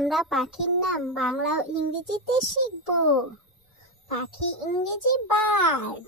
আমরা পাখির নাম বাংলা ও ইংরেজিতে শিখব। পাখি ইংরেজি বার্ড,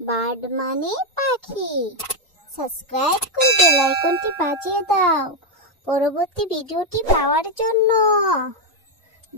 বার্ড মানে পাখি। সাবস্ক্রাইব করে বেল আইকনটি বাজিয়ে দাও পরবর্তী ভিডিওটি পাওয়ার জন্য।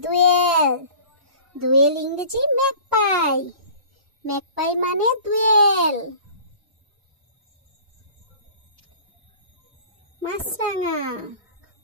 দোয়েল, দোয়েল ইংরেজি ম্যাকপাই, ম্যাকপাই মানে দোয়েল। মাছরাঙা,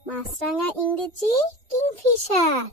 মাছরাঙা ইংরেজি কিংফিশার,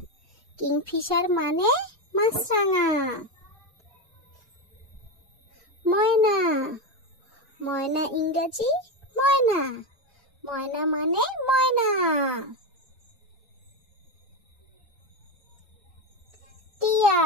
কিংফিশার মানে মাছরাঙা। ময়না, ময়না ইংরেজি ময়না, ময়না মানে ময়না। টিয়া,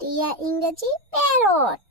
টিয়া ইংরেজি প্যারট,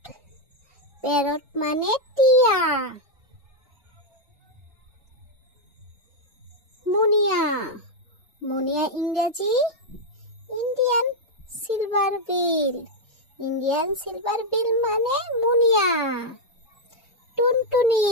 প্যারট মানে টিয়া। মুনিয়া, মুনিয়া ইংরেজি ইন্ডিয়ান সিলভার বিল, ইন্ডিয়ান সিলভার বিল মানে মুনিয়া। টুনটুনি,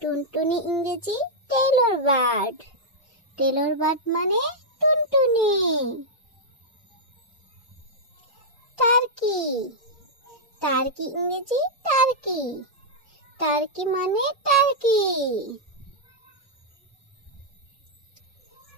টুনটুনি ইংরেজি টেইলর বার্ড, টেইলর বার্ড মানে টুনটুনি। টার্কি, টার্কি ইংরেজি টার্কি, টার্কি মানে টার্কি।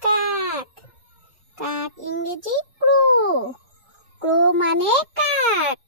কাক, কাক ইংরেজি ক্রো, ক্রো মানে কাক।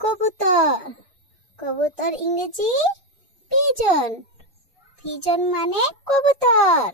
কবুতর, কবুতর ইংরেজি পিজন, পিজন মানে কবুতর।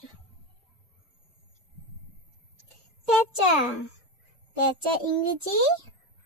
পেঁচা, পেঁচা ইংরেজি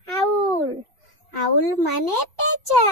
আউল, আউল মানে পেঁচা।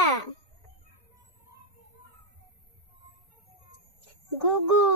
গুগু,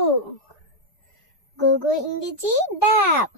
গুগু ইংরেজি ডাব,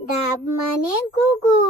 ডাব মানে গুগু।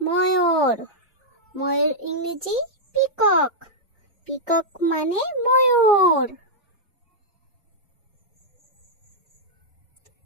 ময়ূর, ময়ূর ইংরেজি পিকক, পিকক মানে ময়ূর।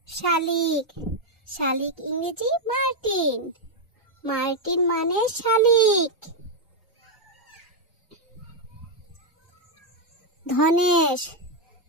শালিক, শালিক ইংরেজি মার্টিন, মার্টিন মানে শালিক। ধনেশ,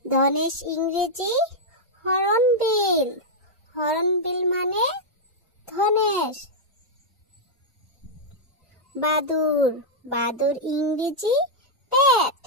ধনেশ ইংরেজি হর্নবিল, হর্নবিল মানে ধনেশ। বাদুর, বাদুর ইংরেজি ব্যাট,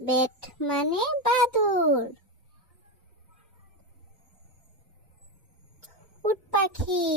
ব্যাট মানে বাদুর। উট পাখি,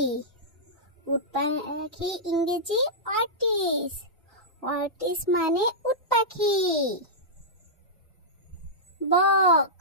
উট পাখি ইংরেজি ওয়ার্টিস, ওয়ার্টিস মানে উট পাখি। বক,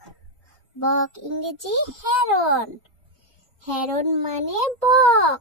বক ইংরেজি হেরন, হেরন মানে বক।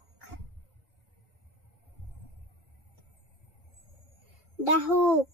ডাহুক,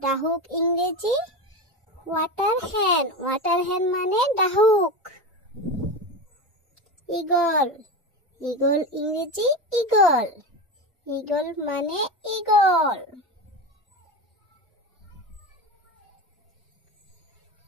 ডাহুক ইংরেজি ওয়াটার হ্যান, ওয়াটার হ্যান মানে ডাহুক। ঈগল, ঈগল ইংরেজি ঈগল, ঈগল মানে ঈগল।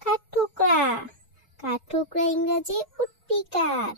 কাঠঠোকরা, কাঠঠোকরা ইংরেজি উডপিকার,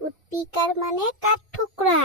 উডপিকার মানে কাঠঠোকরা।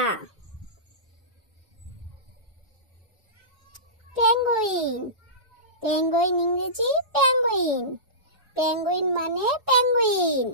পেঙ্গুইন, পেঙ্গুইন ইংরেজি পেঙ্গুইন, পেঙ্গুইন মানে পেঙ্গুইন।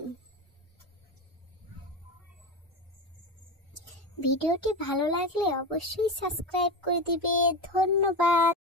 ভিডিওটি ভালো লাগলে অবশ্যই সাবস্ক্রাইব করে দিবে। ধন্যবাদ।